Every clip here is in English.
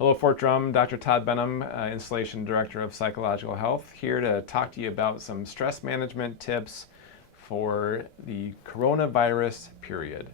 Hello, Fort Drum. Dr. Todd Benham, Installation Director of Psychological Health, here to talk to you about some stress management tips for the coronavirus period.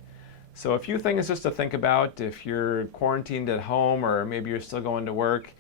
So a few things just to think about if you're quarantined at home, or maybe you're still going to work.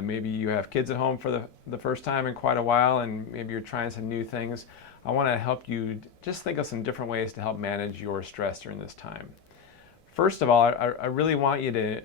Maybe you have kids at home for the first time in quite a while, and maybe you're trying some new things. I want to help you just think of some different ways to help manage your stress during this time. First of all, I really want you to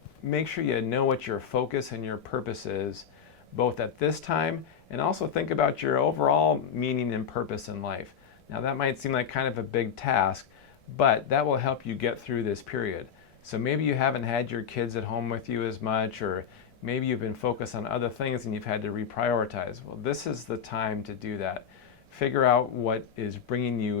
make sure you know what your focus and your purpose is, both at this time, and also think about your overall meaning and purpose in life. Now, that might seem like kind of a big task, but that will help you get through this period. So maybe you haven't had your kids at home with you as much, or maybe you've been focused on other things and you've had to reprioritize. Well, this is the time to do that. Figure out what is bringing you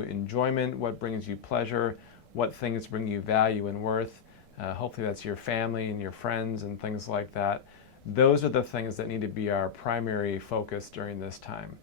enjoyment, what brings you pleasure, what things bring you value and worth. Hopefully that's your family and your friends and things like that. Those are the things that need to be our primary focus during this time.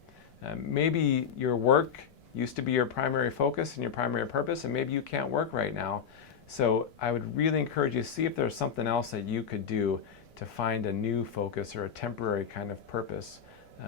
Maybe your work used to be your primary focus and your primary purpose, and maybe you can't work right now. So I would really encourage you to see if there's something else that you could do to find a new focus or a temporary kind of purpose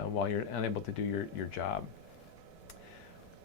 while you're unable to do your job.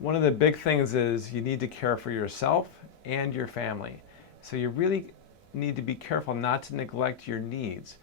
One of the big things is you need to care for yourself and your family. So you really need to be careful not to neglect your needs.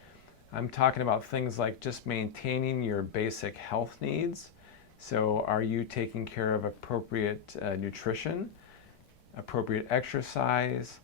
I'm talking about things like just maintaining your basic health needs. So are you taking care of appropriate nutrition, appropriate exercise,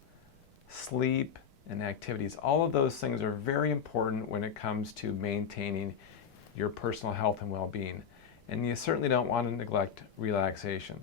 sleep, and activities? All of those things are very important when it comes to maintaining your personal health and well-being. And you certainly don't want to neglect relaxation.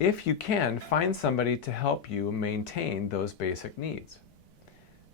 If you can, find somebody to help you maintain those basic needs.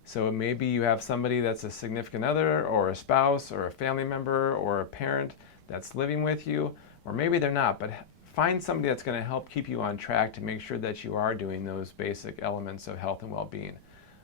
So maybe you have somebody that's a significant other, or a spouse, or a family member, or a parent that's living with you, or maybe they're not, but find somebody that's going to help keep you on track to make sure that you are doing those basic elements of health and well-being.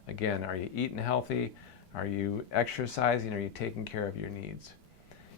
Again, are you eating healthy? Are you exercising? Are you taking care of your needs?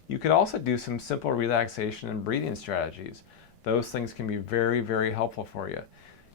You could also do some simple relaxation and breathing strategies. Those things can be very, very helpful for you.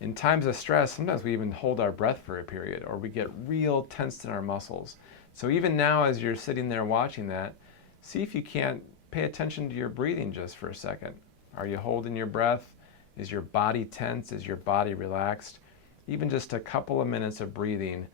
In times of stress, sometimes we even hold our breath for a period, or we get real tensed in our muscles. So even now, as you're sitting there watching that, see if you can't pay attention to your breathing just for a second. Are you holding your breath? Is your body tense? Is your body relaxed? Even just a couple of minutes of breathing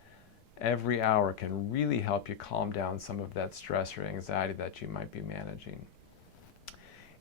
every hour can really help you calm down some of that stress or anxiety that you might be managing.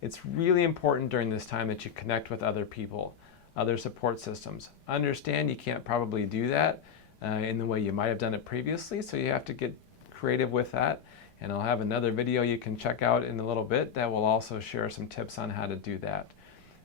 It's really important during this time that you connect with other people, other support systems. Understand you can't probably do that in the way you might have done it previously, so you have to get creative with that. And I'll have another video you can check out in a little bit that will also share some tips on how to do that.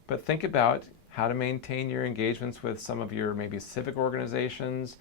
But think about how to maintain your engagements with some of your maybe civic organizations,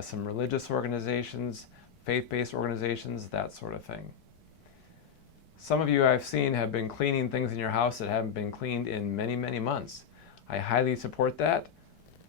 some religious organizations, faith-based organizations, that sort of thing. Some of you I've seen have been cleaning things in your house that haven't been cleaned in many, many months. I highly support that.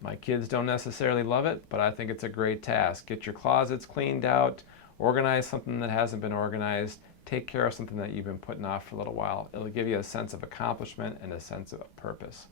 My kids don't necessarily love it, but I think it's a great task. Get your closets cleaned out, organize something that hasn't been organized, take care of something that you've been putting off for a little while. It'll give you a sense of accomplishment and a sense of purpose.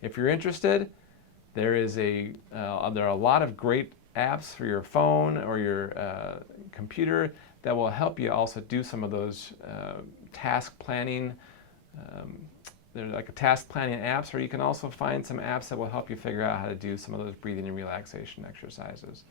If you're interested, there are a lot of great apps for your phone or your computer that will help you also do some of those task planning. They're like task planning apps, or you can also find some apps that will help you figure out how to do some of those breathing and relaxation exercises.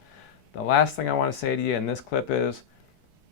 The last thing I want to say to you in this clip is,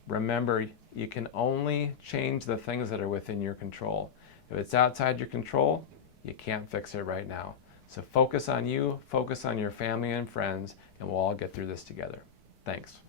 remember, you can only change the things that are within your control. If it's outside your control, you can't fix it right now. So focus on you, focus on your family and friends, and we'll all get through this together. Thanks.